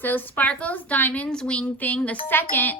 So Sparkle's Diamond's wing thing, the second,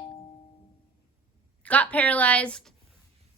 got paralyzed,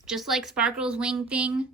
just like Sparkle's wing thing,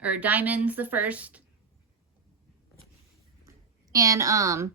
or Diamond's the first. And I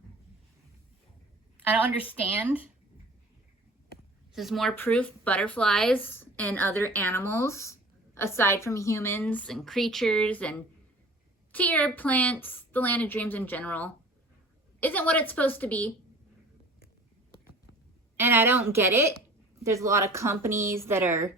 don't understand. This is more proof butterflies and other animals, aside from humans and creatures and tier plants, the land of dreams in general, isn't what it's supposed to be. And I don't get it. There's a lot of companies that are,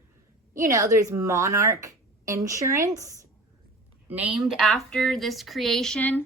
you know, there's Monarch Insurance named after this creation,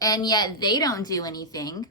and yet they don't do anything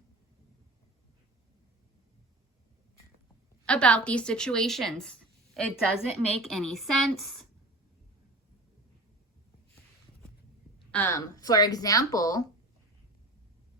about these situations. It doesn't make any sense. For example,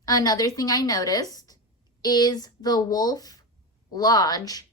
another thing I noticed is the Wolf Lodge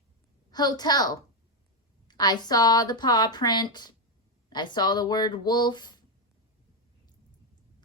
Hotel. I saw the paw print. I saw the word wolf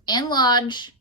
and lodge.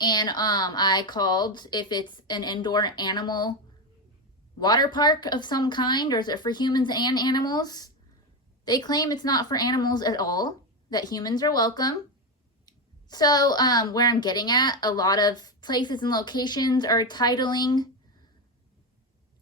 And I called if it's an indoor animal water park of some kind, or is it for humans and animals? They claim it's not for animals at all, that humans are welcome. So where I'm getting at, a lot of places and locations are titling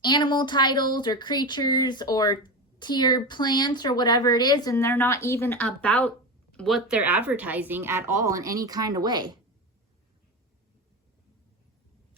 animal titles or creatures or tier plants or whatever it is, and they're not even about what they're advertising at all in any kind of way.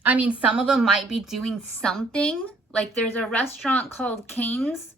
I mean, some of them might be doing something. Like there's a restaurant called Canes,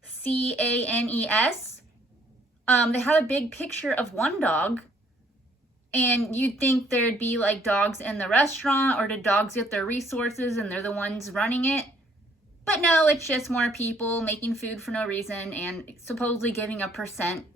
C-A-N-E-S. They have a big picture of one dog. And you'd think there'd be like dogs in the restaurant, or did dogs get their resources and they're the ones running it? But no, it's just more people making food for no reason and supposedly giving a %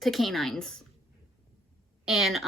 to canines. And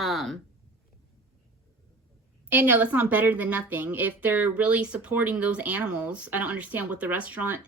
no, that's not better than nothing. If they're really supporting those animals, I don't understand what the restaurant,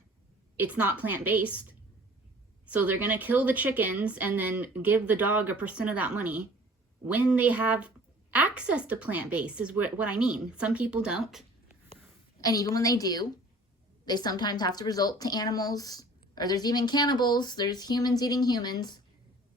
it's not plant-based. So they're gonna kill the chickens and then give the dog a % of that money when they have access to plant-based is what I mean. Some people don't. And even when they do, they sometimes have to resort to animals, or there's even cannibals, there's humans eating humans,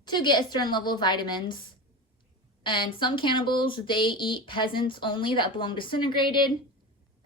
to get a certain level of vitamins. And some cannibals, they eat peasants only that belong disintegrated.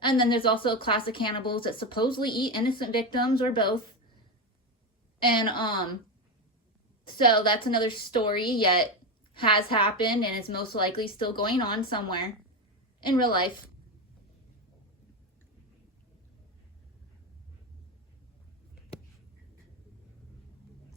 And then there's also a class of cannibals that supposedly eat innocent victims, or both. And so that's another story, yet has happened and is most likely still going on somewhere in real life.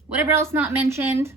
Whatever else not mentioned.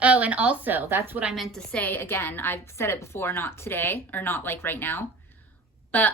Oh, and also, that's what I meant to say. Again, I've said it before, not today, or not like right now. But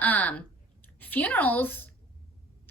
funerals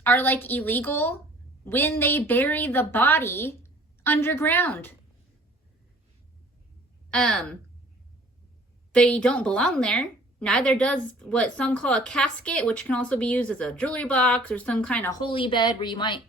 are like illegal when they bury the body underground. They don't belong there. Neither does what some call a casket, which can also be used as a jewelry box or some kind of holy bed where you might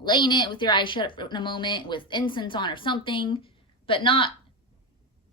lay in it with your eyes shut in a moment with incense on or something, but not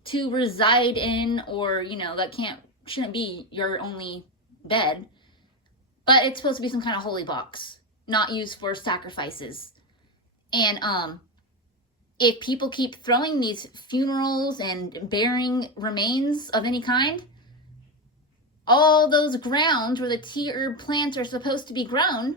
to reside in, or, you know, that shouldn't be your only bed. But it's supposed to be some kind of holy box, not used for sacrifices. And if people keep throwing these funerals and burying remains of any kind, all those grounds where the tea herb plants are supposed to be grown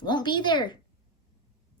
won't be there.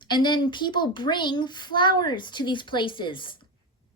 And then people bring flowers to these places.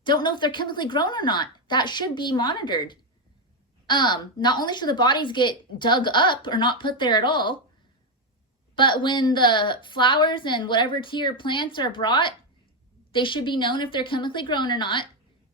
Don't know if they're chemically grown or not. That should be monitored. Not only should the bodies get dug up or not put there at all, but when the flowers and whatever tea or plants are brought, they should be known if they're chemically grown or not.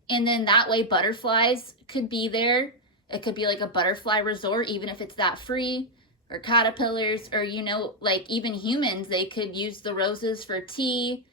And then that way butterflies could be there. It could be like a butterfly resort, even if it's that free. Or caterpillars, or, you know, like even humans, they could use the roses for tea,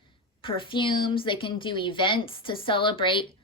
perfumes. They can do events to celebrate,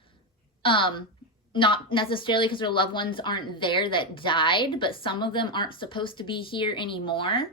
not necessarily because their loved ones aren't there that died, but some of them aren't supposed to be here anymore,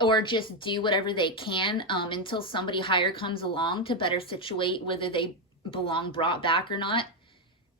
or just do whatever they can until somebody higher comes along to better situate whether they belong brought back or not.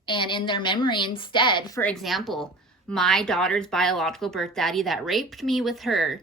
And in their memory instead, for example, my daughter's biological birth daddy that raped me with her,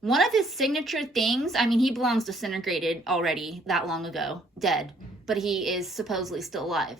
one of his signature things, I mean, he belongs disintegrated already that long ago, dead, but he is supposedly still alive.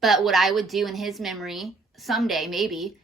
But what I would do in his memory someday, maybe,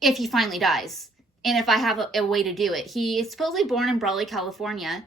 if he finally dies, and if I have a way to do it. He is supposedly born in BLa BLa, California,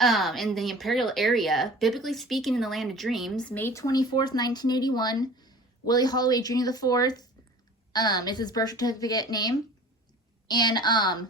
in the Imperial area, biblically speaking, in the land of dreams, May 24th, 1981. Willie Holloway Jr. the 4th is his birth certificate name. And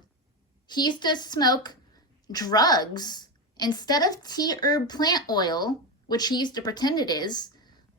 he used to smoke drugs instead of tea herb plant oil, which he used to pretend it is.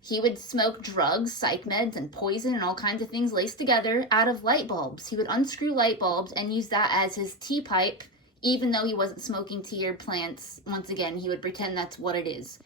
He would smoke drugs, psych meds, and poison and all kinds of things laced together out of light bulbs. He would unscrew light bulbs and use that as his tea pipe, even though he wasn't smoking tea or plants. Once again, he would pretend that's what it is,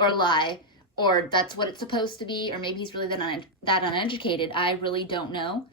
or lie, or that's what it's supposed to be, or maybe he's really that uneducated. I really don't know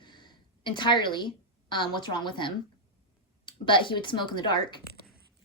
entirely what's wrong with him. But he would smoke in the dark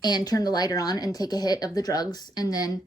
and turn the lighter on and take a hit of the drugs, and then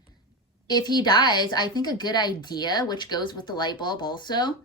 if he dies, I think a good idea, which goes with the light bulb also,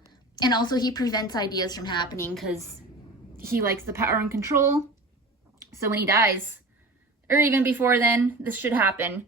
and also he prevents ideas from happening because he likes the power and control. So when he dies, or even before then, this should happen,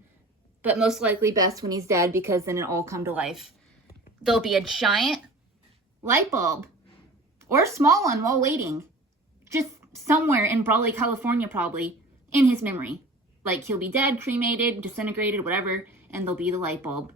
but most likely best when he's dead, because then it'll all come to life. There'll be a giant light bulb, or a small one while waiting, just somewhere in BLa, California, probably, in his memory. Like, he'll be dead, cremated, disintegrated, whatever, and there'll be the light bulb.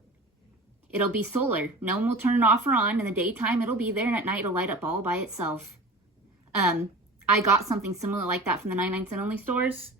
It'll be solar. No one will turn it off or on. In the daytime, it'll be there, and at night, it'll light up all by itself. I got something similar like that from the 99-cent only stores.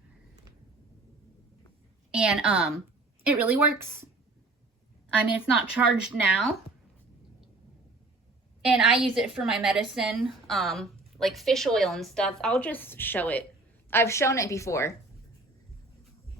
And it really works. I mean, it's not charged now. And I use it for my medicine, like fish oil and stuff. I'll just show it. I've shown it before.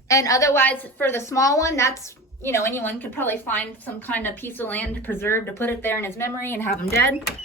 And otherwise, for the small one, that's, you know, anyone could probably find some kind of piece of land to preserve to put it there in his memory and have him dead.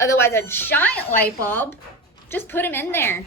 Otherwise, a giant light bulb, just put him in there.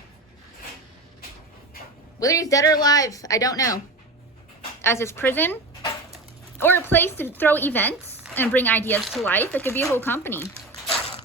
Whether he's dead or alive, I don't know. As his prison, or a place to throw events and bring ideas to life. It could be a whole company.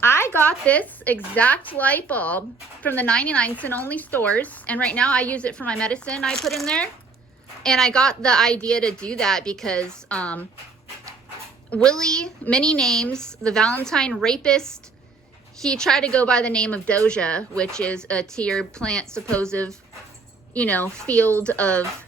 I got this exact light bulb from the 99-cent only stores, and right now I use it for my medicine I put in there. And I got the idea to do that because Willie, many names, the Valentine rapist, he tried to go by the name of Doja, which is a tiered plant supposed, you know, field of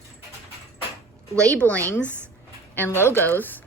labelings and logos.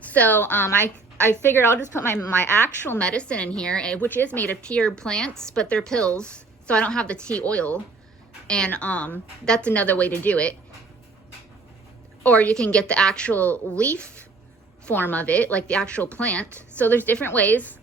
So I figured I'll just put my actual medicine in here, which is made of tiered plants, but they're pills, so I don't have the tea oil. And that's another way to do it. Or you can get the actual leaf form of it, like the actual plant. So there's different ways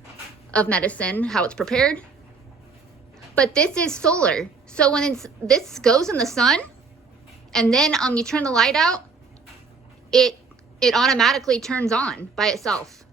of medicine, how it's prepared. But this is solar. So when this goes in the sun, and then you turn the light out, it automatically turns on by itself.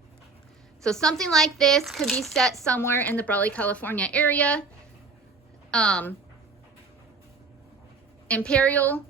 So something like this could be set somewhere in the BLa, California area. Imperial.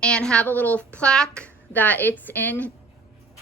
And have a little plaque that it's in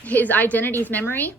his identity's memory.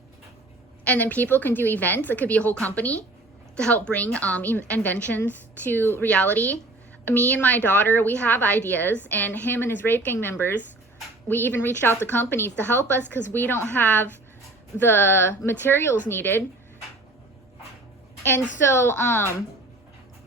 And then people can do events. It could be a whole company to help bring inventions to reality. Me and my daughter, we have ideas. And him and his rape gang members, we even reached out to companies to help us because we don't have the materials needed. And so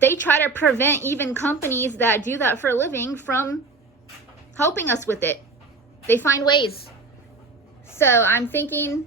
they try to prevent even companies that do that for a living from helping us with it. They find ways. So I'm thinking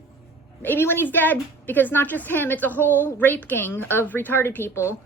maybe when he's dead, because not just him, it's a whole rape gang of retarded people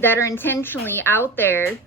that are intentionally out there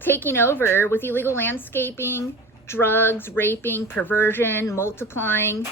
taking over with illegal landscaping, drugs, raping, perversion, multiplying.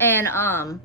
And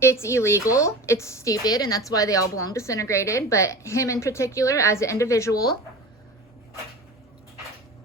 it's illegal, it's stupid, and that's why they all belong disintegrated. But him in particular, as an individual,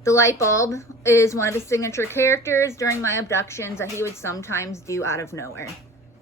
The light bulb is one of his signature characters during my abductions that he would sometimes do out of nowhere.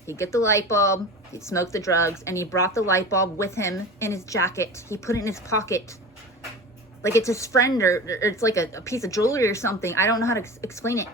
He'd get the light bulb, he'd smoke the drugs, and he brought the light bulb with him in his jacket. He put it in his pocket. Like it's his friend, or it's like a piece of jewelry or something. I don't know how to explain it.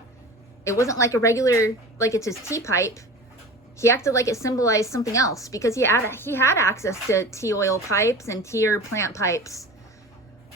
It wasn't like a regular, like it's his tea pipe. He acted like it symbolized something else because he had access to tea oil pipes and tea or plant pipes.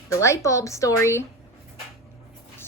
The light bulb story,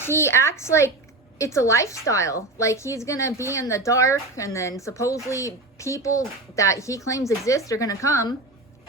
he acts like it's a lifestyle. Like he's gonna be in the dark, and then supposedly people that he claims exist are gonna come.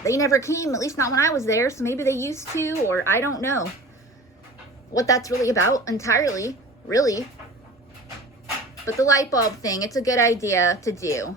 They never came, at least not when I was there, so maybe they used to, or I don't know what that's really about entirely, really. But the light bulb thing, it's a good idea to do.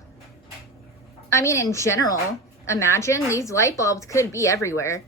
I mean, in general, imagine these light bulbs could be everywhere.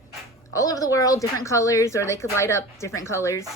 All over the world, different colors, or they could light up different colors.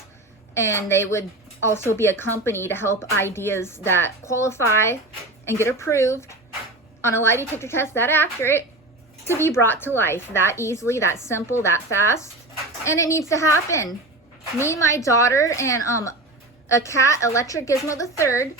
And they would also be a company to help ideas that qualify and get approved on a lie detector test that accurate to be brought to life that easily, that simple, that fast. And it needs to happen. Me, my daughter, and a cat, Electric Gizmo III,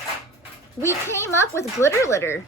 we came up with glitter litter.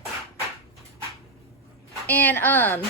And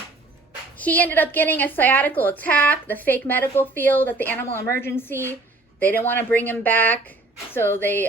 he ended up getting a sciatical attack, the fake medical field at the animal emergency. They didn't want to bring him back, so they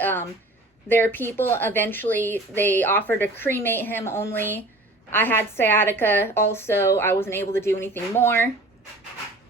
their people eventually, they offered to cremate him only. I had sciatica also. I wasn't able to do anything more.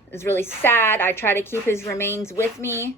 It was really sad. I tried to keep his remains with me.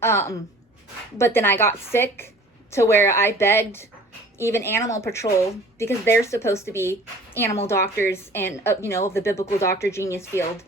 But then I got sick to where I begged even Animal Patrol, because they're supposed to be animal doctors and, you know, of the biblical doctor genius field.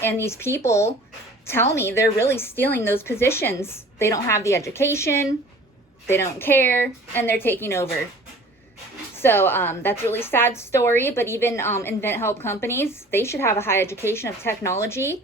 And these people tell me they're really stealing those positions. They don't have the education, they don't care, and they're taking over. So that's a really sad story, but even invent help companies, they should have a high education of technology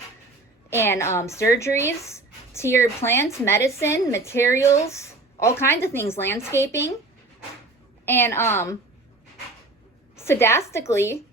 and surgeries, tiered plants, medicine, materials, all kinds of things, landscaping. And sadistically,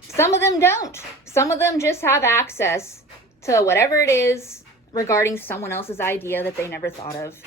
some of them don't. Some of them just have access to whatever it is regarding someone else's idea that they never thought of.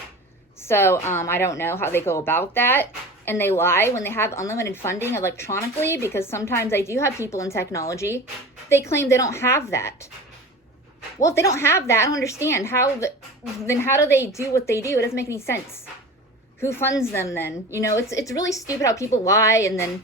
So I don't know how they go about that. And they lie when they have unlimited funding electronically, because sometimes I do have people in technology. They claim they don't have that. Well, if they don't have that, I don't understand. Then how do they do what they do? It doesn't make any sense. Who funds them then? You know, it's really stupid how people lie and then,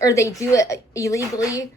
or they do it illegally.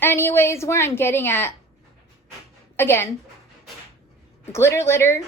Anyways, where I'm getting at, again, glitter litter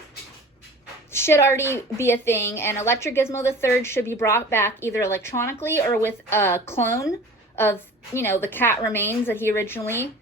should already be a thing, and Electric Gizmo III should be brought back either electronically or with a clone of, you know, the cat remains that he originally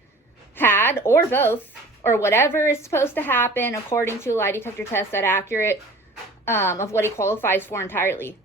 had, or both, or whatever is supposed to happen according to a lie detector test that accurate of what he qualifies for entirely.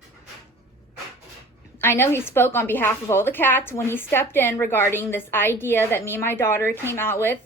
I know he spoke on behalf of all the cats when he stepped in regarding this idea that me and my daughter came out with.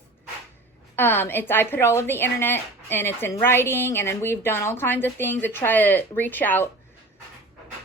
I put it all over the internet, and it's in writing, and then we've done all kinds of things to try to reach out.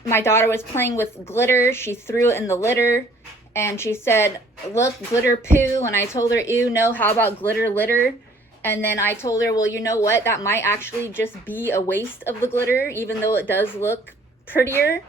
My daughter was playing with glitter. She threw it in the litter, and she said, "Look, glitter poo." And I told her, "Ew, no, how about glitter litter?" And then I told her, well, you know what? That might actually just be a waste of the glitter, even though it does look prettier.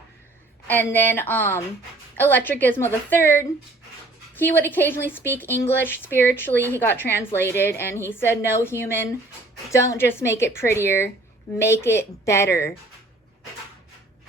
And then Electric Gizmo III, he would occasionally speak English spiritually. He got translated, and he said, "No, human, don't just make it prettier, make it better."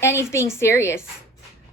And he's being serious.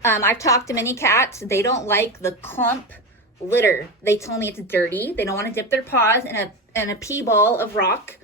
I've talked to many cats. They don't like the clump litter. They told me it's dirty. They don't want to dip their paws in a pea ball of rock,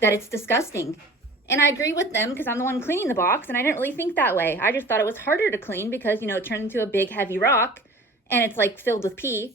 that it's disgusting. And I agree with them, because I'm the one cleaning the box, and I didn't really think that way. I just thought it was harder to clean because, you know, it turned into a big heavy rock, and it's like filled with pee.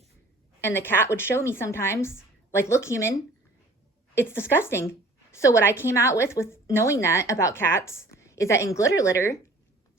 And the cat would show me sometimes, like, "Look, human, it's disgusting." So what I came out with knowing that about cats, is that in glitter litter,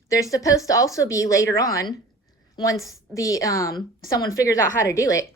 there's supposed to also be later on, once the someone figures out how to do it,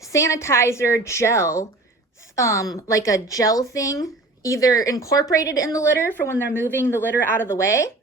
sanitizer gel, like a gel thing, either incorporated in the litter for when they're moving the litter out of the way,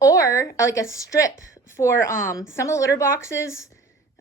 or like a strip for some of the litter boxes.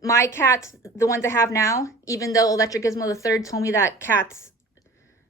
My cats, the ones I have now, even though Electric Gizmo III told me that cats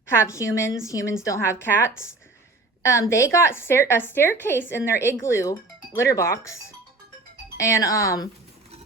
have humans, humans don't have cats, They got a staircase in their igloo litter box. And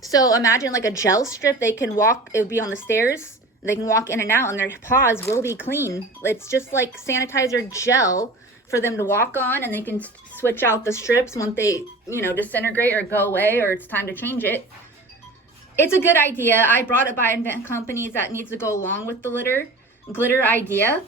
so imagine like a gel strip. They can walk, it would be on the stairs. They can walk in and out and their paws will be clean. It's just like sanitizer gel for them to walk on, and they can switch out the strips once they, you know, disintegrate or go away or it's time to change it. It's a good idea. I brought it by Invent Companies that needs to go along with the glitter idea.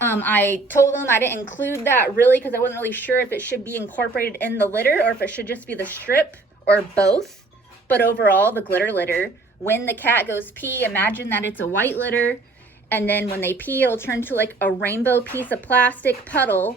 I told them I didn't include that really because I wasn't really sure if it should be incorporated in the litter or if it should just be the strip or both. But overall, the glitter litter, when the cat goes pee, imagine that it's a white litter. And then when they pee, it'll turn to like a rainbow piece of plastic puddle.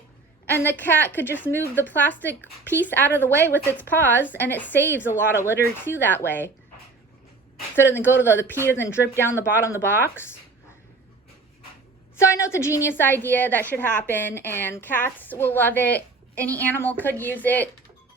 And the cat could just move the plastic piece out of the way with its paws, and it saves a lot of litter too that way. So it doesn't go to the pee doesn't drip down the bottom of the box. So I know it's a genius idea that should happen, and cats will love it. Any animal could use it.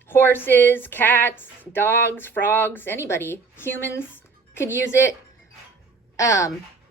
Horses, cats, dogs, frogs, anybody. Humans could use it.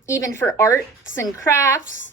Even for arts and crafts.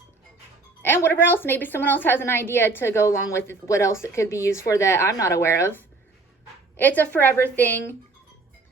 And whatever else, maybe someone else has an idea to go along with it, what else it could be used for that I'm not aware of. It's a forever thing,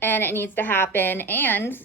and it needs to happen. And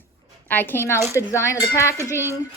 I came out with the design of the packaging.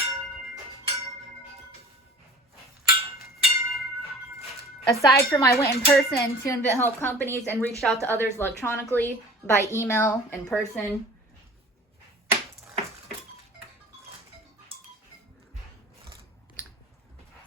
Aside from I went in person to Invent Help Companies and reached out to others electronically, by email, in person.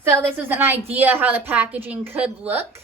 So this is an idea how the packaging could look.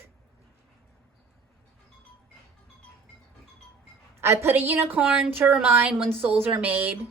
I put a unicorn to remind when souls are made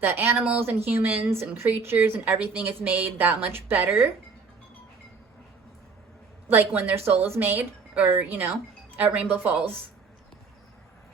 that animals and humans and creatures and everything is made that much better. Like when their soul is made, or, you know, at Rainbow Falls.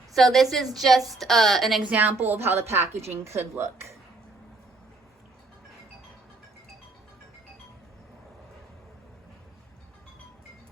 So this is just an example of how the packaging could look.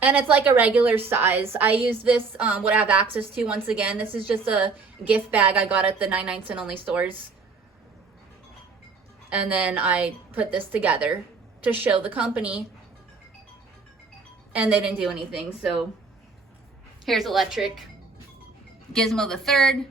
And it's like a regular size. I use this, what I have access to once again. This is just a gift bag I got at the 99cent only stores. And then I put this together to show the company. And they didn't do anything, so here's Electric. Gizmo the Third.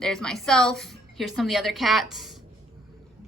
There's myself. Here's some of the other cats.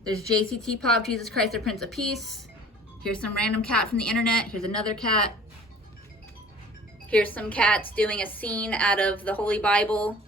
There's JCT Pop, Jesus Christ, the Prince of Peace. Here's some random cat from the internet. Here's another cat. Here's some cats doing a scene out of the Holy Bible.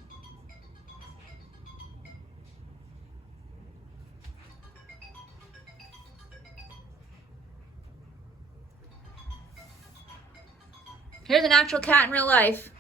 Here's an actual cat in real life.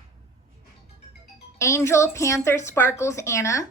Angel, Panther, Sparkles, Anna.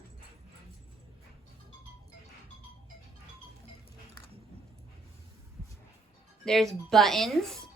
There's Buttons,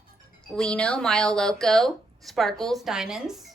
Lino, Mile Loco, Sparkles, Diamonds.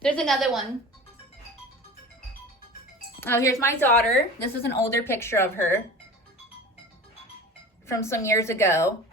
There's another one. Oh, here's my daughter. This is an older picture of her from some years ago.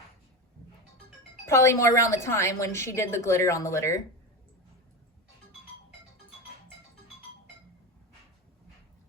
Probably more around the time when she did the glitter on the litter.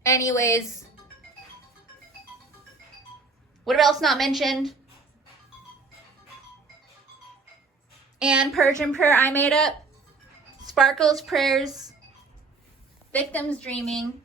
Anyways, what else not mentioned? And Persian prayer I made up. Sparkles prayers. Victims dreaming.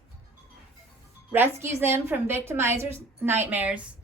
Rescues them from victimizers' nightmares.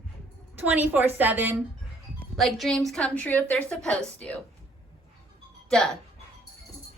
24/7. Like dreams come true if they're supposed to. Duh.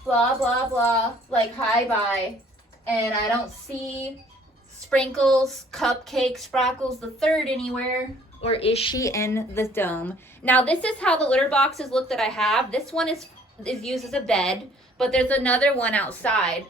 Blah, blah, blah. Like hi, bye. And I don't see Sprinkles, Cupcake, Sprockles the Third anywhere. Or is she in the dome? Now this is how the litter boxes look that I have. This one is used as a bed. But there's another one outside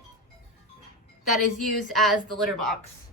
that is used as the litter box.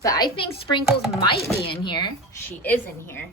But I think Sprinkles might be in here. She is in here.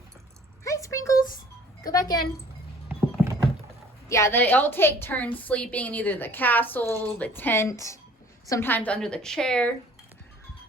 Hi, Sprinkles. Go back in. Yeah, they all take turns sleeping in either the castle, the tent, sometimes under the chair.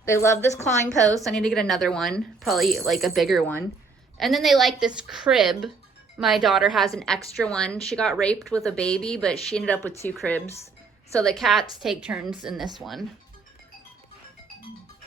They love this clawing post. I need to get another one, probably like a bigger one. And then they like this crib. My daughter has an extra one. She got raped with a baby, but she ended up with 2 cribs. So the cats take turns in this one.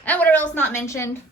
And whatever else not mentioned.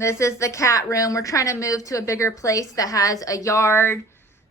This is the cat room. We're trying to move to a bigger place that has a yard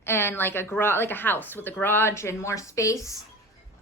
and like a garage, like a house with a garage and more space.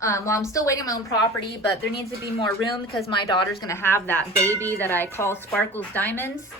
Well, I'm still waiting on my own property, but there needs to be more room because my daughter's gonna have that baby that I call Sparkles Diamonds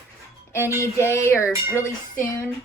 any day or really soon.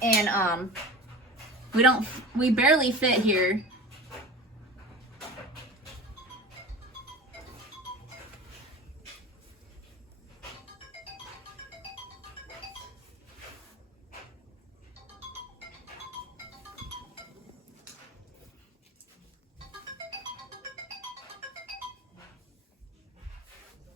And we barely fit here.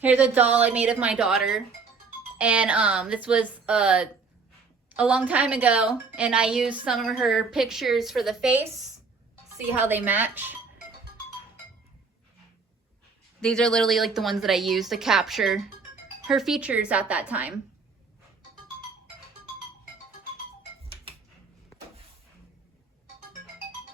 Here's a doll I made of my daughter. And this was a long time ago. And I used some of her pictures for the face. See how they match? These are literally like the ones that I used to capture her features at that time.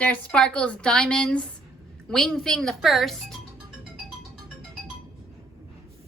There's Sparkles Diamonds, Wing Thing the First.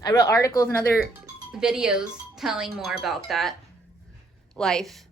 I wrote articles and other videos telling more about that life.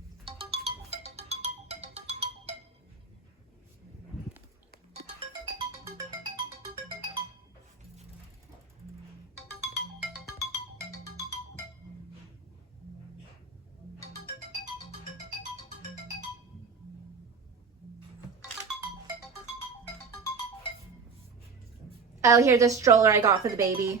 Oh, here's a stroller I got for the baby.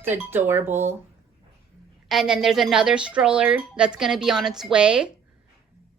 It's adorable. And then there's another stroller that's gonna be on its way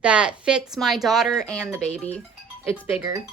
that fits my daughter and the baby. It's bigger,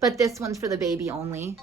but this one's for the baby only.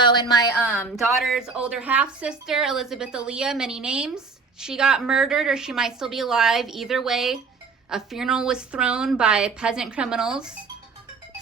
Oh, and my daughter's older half-sister, Elizabeth Aaliyah, many names. She got murdered or she might still be alive. Either way, a funeral was thrown by peasant criminals,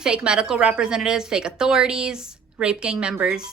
fake medical representatives, fake authorities, rape gang members.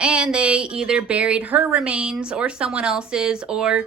And they either buried her remains or someone else's or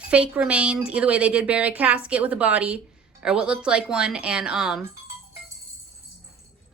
fake remains. Either way, they did bury a casket with a body or what looked like one. And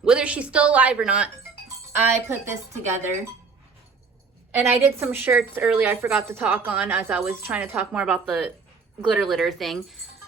whether she's still alive or not, I put this together. And I did some shirts earlier I forgot to talk on as I was trying to talk more about the glitter litter thing.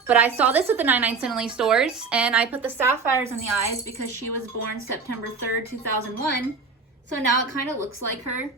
But I saw this at the 99 Cent stores and I put the sapphires in the eyes because she was born September 3rd, 2001. So now it kind of looks like her.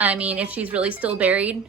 I mean, if she's really still buried,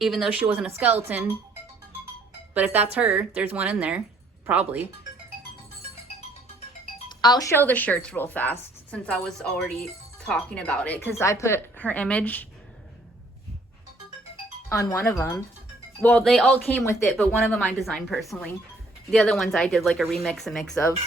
even though she wasn't a skeleton. But if that's her, there's one in there, probably. I'll show the shirts real fast since I was already talking about it because I put her image on one of them. Well, they all came with it, but one of them I designed personally. The other ones I did like a mix of.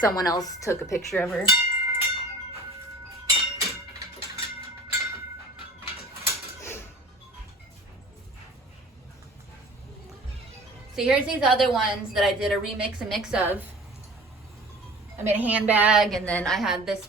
Someone else took a picture of her. So here's these other ones that I did a mix of. I made a handbag and then I had this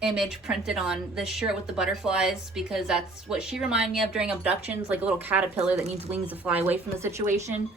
image printed on this shirt with the butterflies because that's what she reminded me of during abductions, like a little caterpillar that needs wings to fly away from the situation.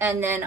And then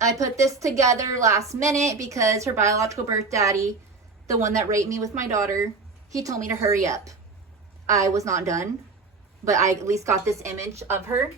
I put this together last minute because her biological birth daddy, the one that raped me with my daughter, he told me to hurry up. I was not done, but I at least got this image of her.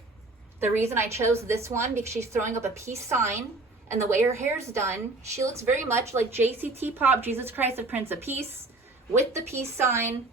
The reason I chose this one because she's throwing up a peace sign. And the way her hair's done, she looks very much like JCT Pop, Jesus Christ of Prince of Peace, with the peace sign.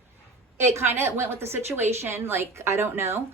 It kind of went with the situation, like, I don't know.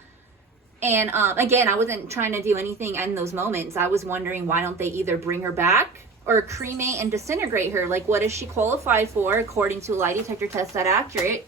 And again, I wasn't trying to do anything in those moments. I was wondering, why don't they either bring her back or cremate and disintegrate her? Like, what does she qualify for according to a lie detector test that accurate?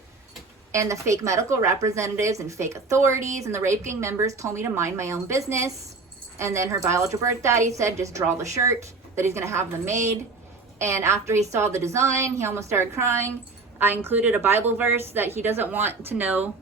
And the fake medical representatives and fake authorities and the rape gang members told me to mind my own business. And then her biological birth daddy said, just draw the shirt, that he's going to have them made. And after he saw the design, he almost started crying. I included a Bible verse that he doesn't want to know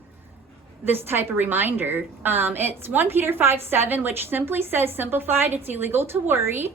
this type of reminder. It's 1 Peter 5:7, which simply says, simplified, it's illegal to worry.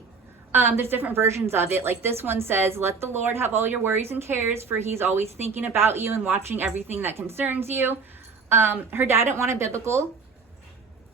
There's different versions of it. Like this one says, let the Lord have all your worries and cares, for he's always thinking about you and watching everything that concerns you. Her dad didn't want it biblical.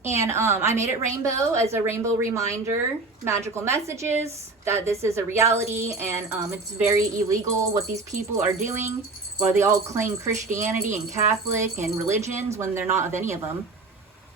And I made it rainbow as a rainbow reminder, magical messages, that this is a reality, and it's very illegal what these people are doing, while they all claim Christianity and Catholic and religions when they're not of any of them.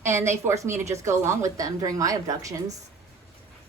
And they forced me to just go along with them during my abductions.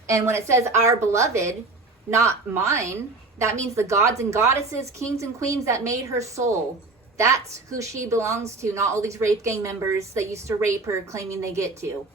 And when it says our beloved, not mine, that means the gods and goddesses, kings and queens that made her soul. That's who she belongs to, not all these rape gang members that used to rape her claiming they get to.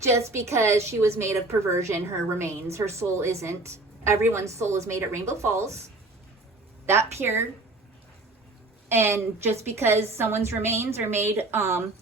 Just because she was made of perversion, her remains, her soul isn't. Everyone's soul is made at Rainbow Falls. That pure. And just because someone's remains are made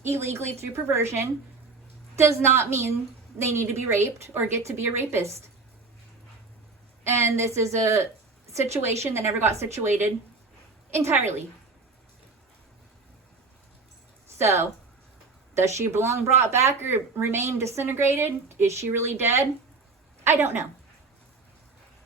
illegally through perversion does not mean they need to be raped or get to be a rapist. And this is a situation that never got situated entirely. So, does she belong brought back or remain disintegrated? Is she really dead? I don't know.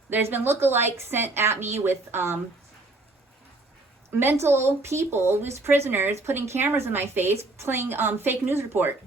There's been lookalikes sent at me with mental people, loose prisoners, putting cameras in my face, playing fake news report.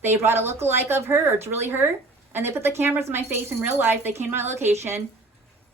They brought a lookalike of her, or it's really her, and they put the cameras in my face in real life. They came to my location,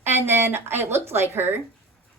and then it looked like her,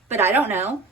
but I don't know.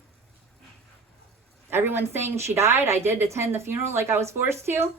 Everyone's saying she died. I did attend the funeral like I was forced to,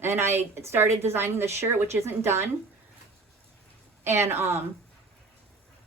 and I started designing the shirt, which isn't done. And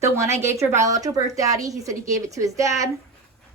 the one I gave to her biological birth daddy, he said he gave it to his dad,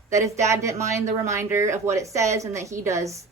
that his dad didn't mind the reminder of what it says, and that he does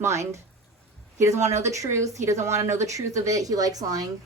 mind. He doesn't want to know the truth. He doesn't want to know the truth of it. He likes lying.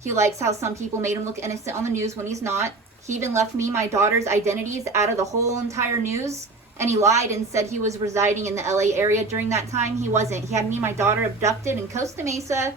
He likes how some people made him look innocent on the news when he's not. He even left me my daughter's identities out of the whole entire news, and he lied and said he was residing in the LA area during that time. He wasn't. He had me and my daughter abducted in Costa Mesa,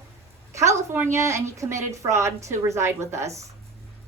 California, and he committed fraud to reside with us.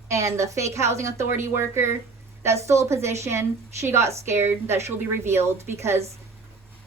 And the fake housing authority worker that stole a position, she got scared that she'll be revealed because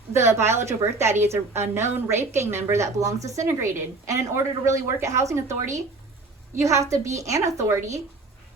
the biological birth daddy is a known rape gang member that belongs disintegrated. And in order to really work at housing authority, you have to be an authority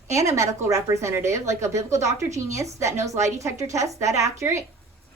and a medical representative, like a biblical doctor genius that knows lie detector tests that accurate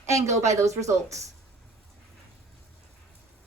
and go by those results.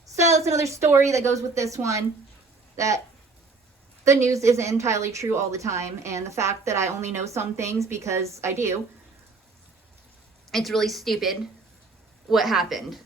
So it's another story that goes with this one, that the news isn't entirely true all the time, and the fact that I only know some things because I do, it's really stupid what happened.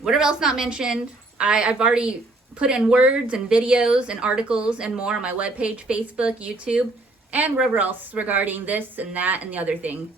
Whatever else not mentioned, I've already put in words and videos and articles and more on my webpage, Facebook, YouTube, and wherever else regarding this and that and the other thing.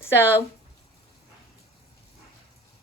So,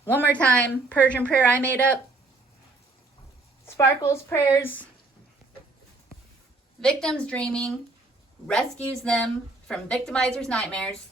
one more time, Persian prayer I made up. Sparkles prayers. Victims dreaming rescues them from victimizers' nightmares.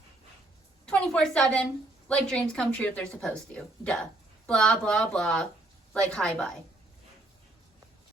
24/7, like dreams come true if they're supposed to. Duh. Blah, blah, blah. Like hi-bye.